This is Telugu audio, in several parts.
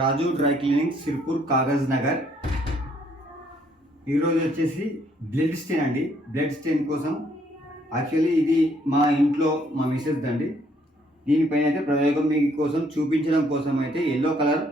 రాజు డ్రై క్లీనింగ్ సిర్పూర్ కాగజ్ నగర్. ఈరోజు వచ్చేసి బ్లడ్ స్టెయిన్ అండి. బ్లడ్ స్టెయిన్ కోసం యాక్చువల్లీ ఇది మా ఇంట్లో మా మిస్సెస్ అండి. దీనిపైన అయితే ప్రయోగం మీ కోసం చూపించడం కోసం అయితే ఎల్లో కలర్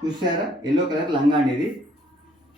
చూసారా, ఎల్లో కలర్ లంగా అండి. ఇది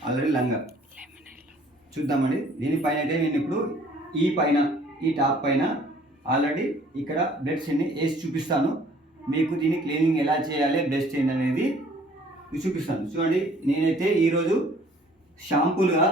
ఆల్రెడీ లంగా చూద్దామండి. దీనిపైన అయితే నేను ఇప్పుడు ఈ టాప్ పైన ఆల్రెడీ ఇక్కడ బ్లడ్ స్టెయిన్ని వేసి చూపిస్తాను. మీకు దీన్ని క్లీనింగ్ ఎలా చేయాలి, బ్లడ్ స్టెయిన్ అనేది చూపిస్తాను. చూడండి, నేనైతే ఈరోజు షాంపూలుగా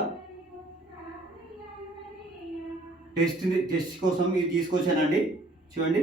టెస్ట్ కోసం ఇది తీసుకొచ్చానండి. చూడండి,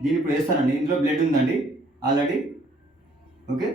దీన్ని ఇప్పుడు వేస్తానండి. ఇందులో బ్లడ్ ఉందండి ఆల్రెడీ. ఓకే,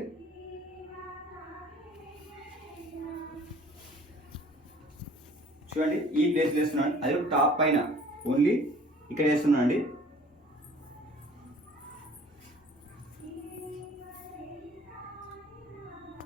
చూడండి ఈ ప్లేస్ వేస్తున్నాను. అది టాప్ పైన ఓన్లీ ఇక్కడ వేస్తున్నాను అండి.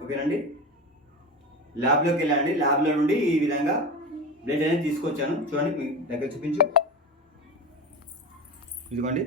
ఓకేనండి, ల్యాబ్లోకి వెళ్ళండి. ల్యాబ్లో నుండి ఈ విధంగా బ్లడ్ అనేది తీసుకొచ్చాను. చూడండి, మీ దగ్గర చూపించు. ఇదిగోండి,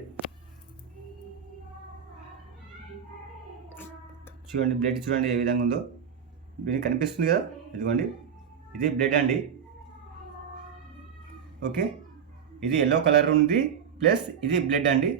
చూడండి బ్లడ్ చూడండి ఏ విధంగా ఉందో. బ్లడ్ కనిపిస్తుంది కదా, ఇదిగోండి ఇది బ్లడ్ అండి. ఓకే, ఇది ఎల్లో కలర్ ఉంది ప్లస్ ఇది బ్లడ్ అండి.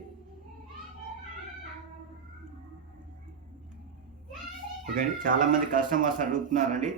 ఓకే అండి, చాలామంది కస్టమర్స్ అడుగుతున్నారండి.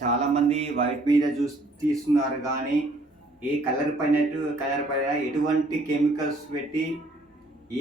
చాలామంది వైట్ మీద తీస్తున్నారు, కానీ ఏ కలర్ పైన ఎటువంటి కెమికల్స్ పెట్టి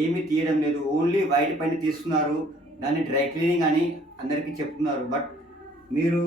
ఏమీ తీయడం లేదు. ఓన్లీ వైట్ పైన తీస్తున్నారు. దాన్ని డ్రై క్లీనింగ్ అని అందరికీ చెప్తున్నారు. బట్ మీరు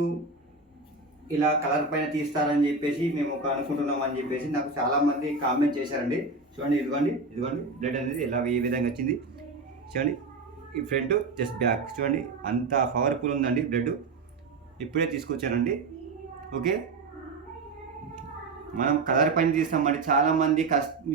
ఇలా కలర్ పైన తీస్తారని చెప్పేసి మేము ఒక అనుకుంటున్నాం అని చెప్పేసి నాకు చాలామంది కామెంట్ చేశారండి. చూడండి, ఇదిగోండి బ్లడ్ అనేది ఇలా ఏ విధంగా వచ్చింది. చూడండి, ఈ ఫ్రంట్ జస్ట్ బ్యాక్ చూడండి, అంత పవర్ఫుల్ ఉందండి బ్లడ్. ఇప్పుడే తీసుకొచ్చానండి. ఓకే, మనం కలర్ పైన తీస్తామండి. చాలామంది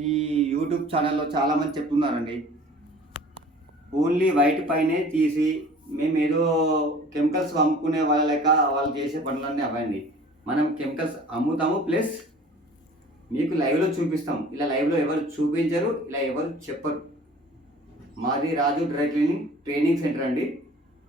ఈ యూట్యూబ్ ఛానల్లో చాలామంది చెప్తున్నారండి, ఓన్లీ వైట్ పైనే తీసి మేము ఏదో కెమికల్స్ అమ్ముకునే వాళ్ళ లెక్క వాళ్ళు చేసే పనులన్నీ అవ్వండి. మనం కెమికల్స్ అమ్ముతాము, ప్లస్ మీకు లైవ్లో చూపిస్తాం. ఇలా లైవ్లో ఎవరు చూపించరు, ఇలా ఎవరు చెప్పరు. మాది రాజు డ్రై క్లీనింగ్ ట్రైనింగ్ సెంటర్ అండి.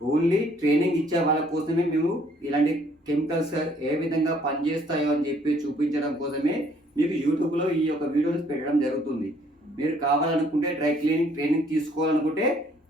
ఓన్లీ ట్రైనింగ్ ఇచ్చే వాళ్ళ కోసమే మేము ఇలాంటి కెమికల్స్ ఏ విధంగా పనిచేస్తాయో అని చెప్పి చూపించడం కోసమే మీకు యూట్యూబ్లో ఈ యొక్క వీడియోస్ పెట్టడం జరుగుతుంది. మీరు కావాలనుకుంటే డ్రై క్లీనింగ్ ట్రైనింగ్ తీసుకోవాలనుకుంటే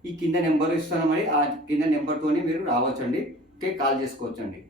ఈ కింద నెంబర్ ఇస్తామని, ఆ కింద నెంబర్తోనే మీరు రావచ్చండి. ఓకే, కాల్ చేసుకోవచ్చండి.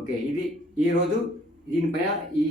ఓకే, ఇది ఈరోజు దీనిపైన ఈ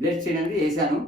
బ్లడ్ స్టెయిన్ అనేది వేసాను.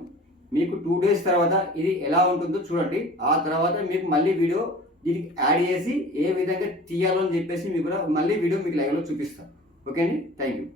మీకు 2 days తర్వాత ఇది ఎలా ఉంటుందో చూడండి. ఆ తర్వాత మీకు మళ్ళీ వీడియో దీనికి యాడ్ చేసి ఏ విధంగా తీయాలో అని చెప్పేసి మీకు కూడా మళ్ళీ వీడియో మీకు లైవ్లో చూపిస్తాను. ఓకే అండి, థ్యాంక్ యూ.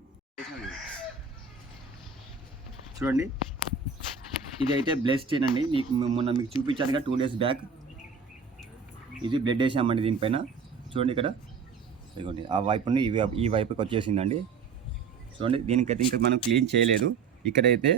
చూడండి, ఇది అయితే బ్లడ్ స్టెయిన్ అండి. మొన్న మీకు చూపించాను కదా 2 days బ్యాక్. ఇది బ్లడ్ వేసామండి దీనిపైన. చూడండి, ఇక్కడ ఇదిగోండి ఆ వైపు నుండి ఈ వైపుకి వచ్చేసిందండి. చూడండి, దీనికైతే ఇంకా మనం క్లీన్ చేయలేదు. ఇక్కడైతే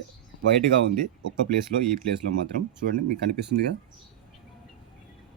వైట్గా ఉంది ఒక్క ప్లేస్లో, ఈ ప్లేస్లో మాత్రం చూడండి మీకు కనిపిస్తుందిగా.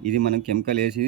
ఇది మనం కెమికల్ వేసి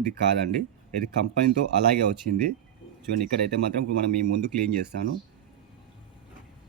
ఇది కాదండి, ఇది కంపెనీతో అలాగే వచ్చింది. చూడండి, ఇక్కడైతే మాత్రం ఇప్పుడు మనం ఈ ముందు క్లీన్ చేస్తాను.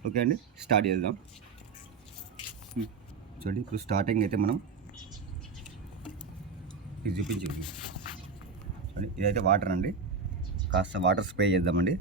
ఓకే అండి, స్టార్ట్ చేద్దాం. చూడండి, ఇప్పుడు స్టార్టింగ్ అయితే మనం ఇది చూపించింది. చూడండి, ఇదైతే వాటర్ అండి. కాస్త వాటర్ స్ప్రే చేద్దామండి.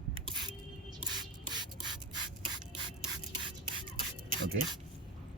ఓకే,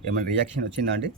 ఏమైనా రియాక్షన్ వచ్చిందా అండి?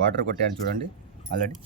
వాటర్ కొట్టాను చూడండి ఆల్రెడీ.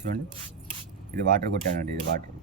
చూడండి, ఇది వాటర్ కొట్టానండి. ఇది వాటర్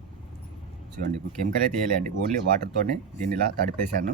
చూడండి. ఇప్పుడు కెమికల్ అయితే వేయలేండి, ఓన్లీ వాటర్తోనే దీన్ని ఇలా తడిపేశాను.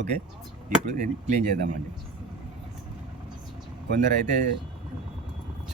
ఓకే, ఇప్పుడు దీన్ని క్లీన్ చేద్దామండి. కొందరు అయితే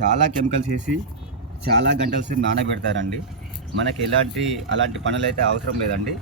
చాలా కెమికల్స్ వేసి చాలా గంటల సేపు నానబెడతారండి. మనకి అలాంటి పనులు అయితే అవసరం లేదండి.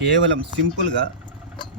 కేవలం సింపుల్గా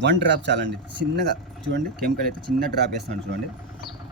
1 drop చాలండి. చిన్నగా చూడండి, కెమికల్ అయితే చిన్న డ్రాప్ వేస్తాను చూడండి.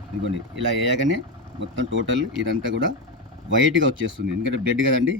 ఇదిగోండి, ఇలా వేయగానే మొత్తం టోటల్ ఇదంతా కూడా వైట్గా వచ్చేస్తుంది. ఎందుకంటే బ్లడ్ కదండి.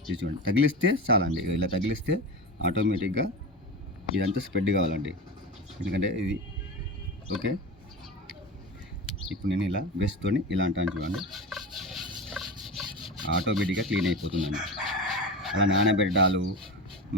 ఇది చూడండి, తగిలిస్తే చాలండి. ఇలా తగిలిస్తే ఆటోమేటిక్గా ఇదంతా స్ప్రెడ్ కావాలండి. ఎందుకంటే ఇది ఓకే. ఇప్పుడు నేను ఇలా బ్రష్తోని ఇలా అంటాను చూడండి, ఆటోమేటిక్గా క్లీన్ అయిపోతుందండి. అలా నానబెట్టాలు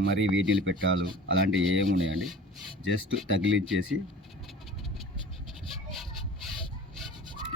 మరి వేడినీళ్ళు పెట్టాలు అలాంటివి ఏమి ఉన్నాయండి. జస్ట్ తగిలించేసి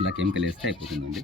ఇలా కెమికల్ వేస్తే అయిపోతుందండి.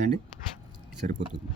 ఓకే అండి, సరిపోతుంది.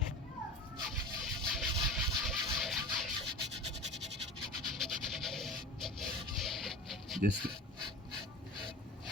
జస్ట్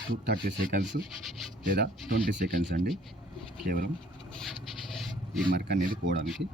30 సెకండ్స్ లేదా 20 సెకండ్స్ అండి కేవలం ఈ మరక అనేది పోవడానికి.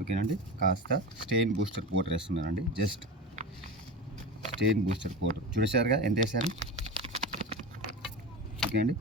ఓకేనండి, కాస్త స్టెయిన్ బూస్టర్ పౌడర్ వేస్తున్నానండి. జస్ట్ స్టెయిన్ బూస్టర్ పౌడర్ చూసారుగా ఎంత వేసాను. ఓకే అండి,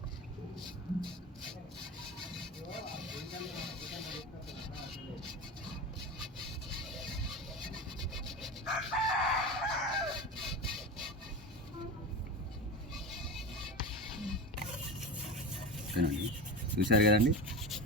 ఓకేనండి, చూసారు కదండి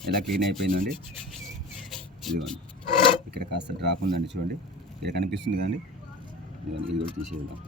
ఎలా క్లీన్ అయిపోయిందండి. ఇదిగోండి, ఇక్కడ కాస్త డ్రాప్ ఉందండి, చూడండి ఇక్కడ కనిపిస్తుంది కదండి. ఇదిగోండి, ఇది కూడా తీసేద్దాం,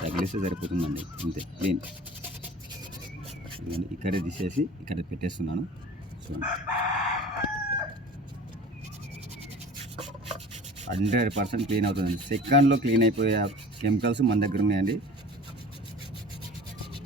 తగిలిస్తే సరిపోతుందండి, అంతే క్లీన్. ఇదిగోండి, ఇక్కడే తీసేసి ఇక్కడ పెట్టేస్తున్నాను, చూడండి 100% క్లీన్ అవుతుందండి. సెకండ్లో క్లీన్ అయిపోయే కెమికల్స్ మన దగ్గర ఉన్నాయండి.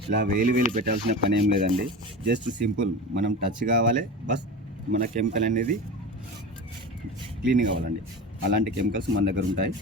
ఇలా వేలు పెట్టాల్సిన పని ఏం లేదండి. జస్ట్ సింపుల్, మనం టచ్ కావాలి బస్, మన కెమికల్ అనేది క్లీన్ కావాలండి. అలాంటి కెమికల్స్ మన దగ్గర ఉంటాయి.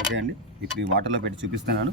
ఓకే అండి, ఇప్పుడు ఈ వాటర్లో పెట్టి చూపిస్తున్నాను,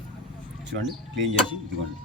చూడండి క్లీన్ చేసి. ఇదిగోండి,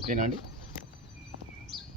ఓకేనా అండి,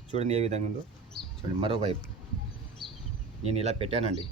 చూడండి ఏ విధంగా ఉందో. చూడండి మరోవైపు నేను ఇలా పెట్టానండి,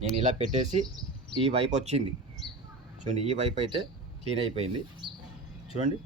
నేను ఇలా పెట్టేసి ఈ వైపు వచ్చింది, చూడండి ఈ వైపు అయితే క్లీన్ అయిపోయింది. చూడండి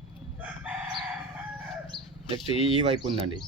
నెక్స్ట్ ఈ వైపు ఉందండి,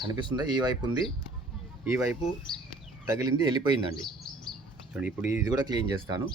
కనిపిస్తుందా, ఈ వైపు ఉంది, ఈ వైపు తగిలింది వెళ్ళిపోయిందండి. చూడండి ఇప్పుడు ఇది కూడా క్లీన్ చేస్తాను.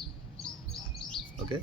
ఓకే,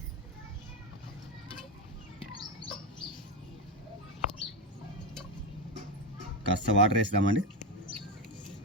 కాస్త వాటర్ వేస్తామండి,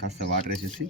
కాస్త వాటర్ వేసేసి.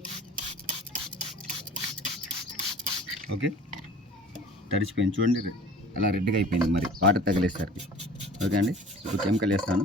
ఓకే, తడిచిపోయింది చూడండి, అలా రెడ్గా అయిపోయింది మరి వాటర్ తగిలేసరికి. ఓకే అండి, ఇప్పుడు కెమికల్ వేస్తాను.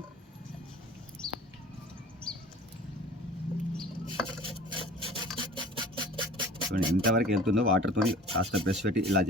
చూడండి ఎంతవరకు వెళ్తుందో వాటర్తో కాస్త బ్రష్ పెట్టి ఇలా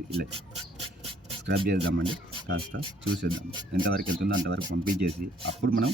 స్క్రబ్ చేద్దామండి. కాస్త చూసేద్దాం ఎంతవరకు వెళ్తుందో అంతవరకు పంపించేసి అప్పుడు మనం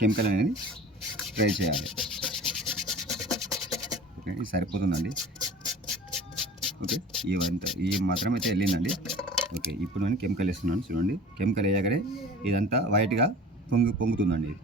కెమికల్ అనేది స్ప్రే చేయాలి. ఓకే, ఇది సరిపోతుందండి. ఓకే, ఈ మాత్రం అయితే వెళ్ళిందండి. ఓకే, ఇప్పుడు నేను కెమికల్ వేస్తున్నాను. చూడండి కెమికల్ వేయగానే ఇదంతా వైట్గా పొంగుతుందండి. ఇది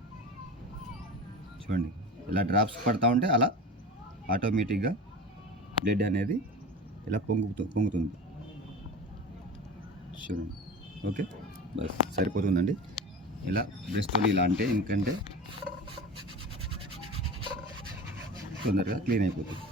చూడండి, ఇలా డ్రాప్స్ పడతా ఉంటే అలా ఆటోమేటిక్గా బ్లడ్ అనేది ఇలా పొంగుతుంది. చూడండి, ఓకే బస్ సరిపోతుందండి. ఇలా బ్రష్తో ఇలా అంటే ఎందుకంటే తొందరగా క్లీన్ అయిపోతుంది.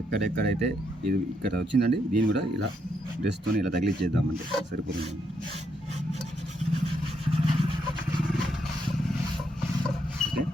ఎక్కడెక్కడైతే ఇది ఇక్కడ వచ్చిందండి, దీన్ని కూడా ఇలా బ్రష్తో ఇలా తగిలిచ్చేద్దామంటే సరిపోతుందండి. ఓకే,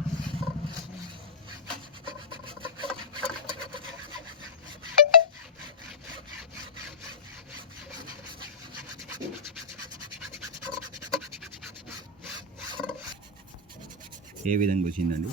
ఏ విధంగా వచ్చిందండి,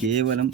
కేవలం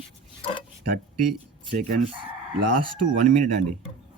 30 సెకండ్స్, లాస్ట్ 1 మినిట్ అండి,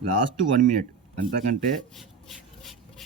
లాస్ట్ 1 మినిట్, అంతకంటే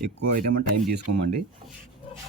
ఎక్కువ అయితే మనం టైం తీసుకోమండి.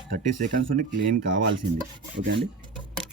30 సెకండ్స్ నుండి క్లీన్ కావాల్సింది. ఓకే అండి,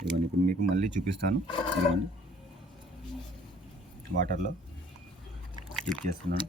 ఇవ్వండి ఇప్పుడు మీకు మళ్ళీ చూపిస్తాను. ఇవ్వండి, వాటర్లో డిప్ చేస్తున్నాను.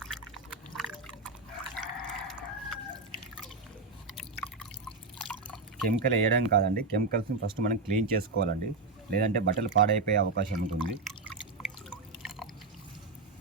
కెమికల్ వేయడం కాదండి, కెమికల్స్ని ఫస్ట్ మనం క్లీన్ చేసుకోవాలండి, లేదంటే బట్టలు పాడైపోయే అవకాశం ఉంటుంది.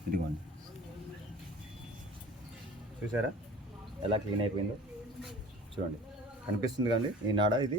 ఇదిగోండి, చూసారా ఎలా క్లీన్ అయిపోయిందో. చూడండి కనిపిస్తుంది కదండి ఈ నాడ, ఇది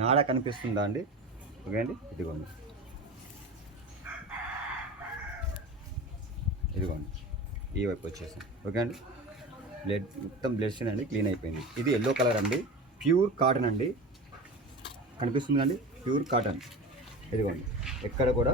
నాడ కనిపిస్తుందా అండి. ఓకే అండి, ఇదిగోండి ఈ వైపు వచ్చేసాం. ఓకే అండి, మొత్తం బ్లడ్ అండి క్లీన్ అయిపోయింది. ఇది ఎల్లో కలర్ అండి, ప్యూర్ కాటన్ అండి, కనిపిస్తుంది అండి, ప్యూర్ కాటన్. ఇదిగోండి ఎక్కడ కూడా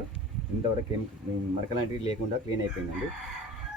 ఇంతవరకు ఏం మరకలాంటివి లేకుండా క్లీన్ అయిపోయిందండి.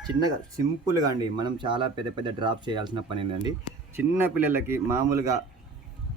చిన్నగా సింపుల్గా అండి, మనం చాలా పెద్ద డ్రాప్ చేయాల్సిన పని ఏంటండి. చిన్న పిల్లలకి మామూలుగా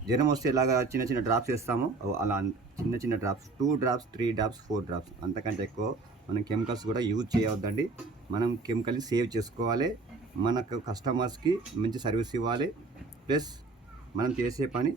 జ్వరం వస్తే ఇలాగా చిన్న చిన్న డ్రాప్స్ వేస్తాము, అలా చిన్న చిన్న డ్రాప్స్, 2 డ్రాప్స్, 3 డ్రాప్స్, 4 డ్రాప్స్, అంతకంటే ఎక్కువ మనం కెమికల్స్ కూడా యూజ్ చేయవద్దండి. మనం కెమికల్ని సేవ్ చేసుకోవాలి, మనకు కస్టమర్స్కి మంచి సర్వీస్ ఇవ్వాలి, ప్లస్ మనం చేసే పని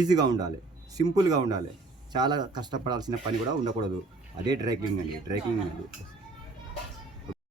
ఈజీగా ఉండాలి, సింపుల్గా ఉండాలి, చాలా కష్టపడాల్సిన పని కూడా ఉండకూడదు. అదే డ్రై క్లీనింగ్ అండి. డ్రై క్లీనింగ్ అండి.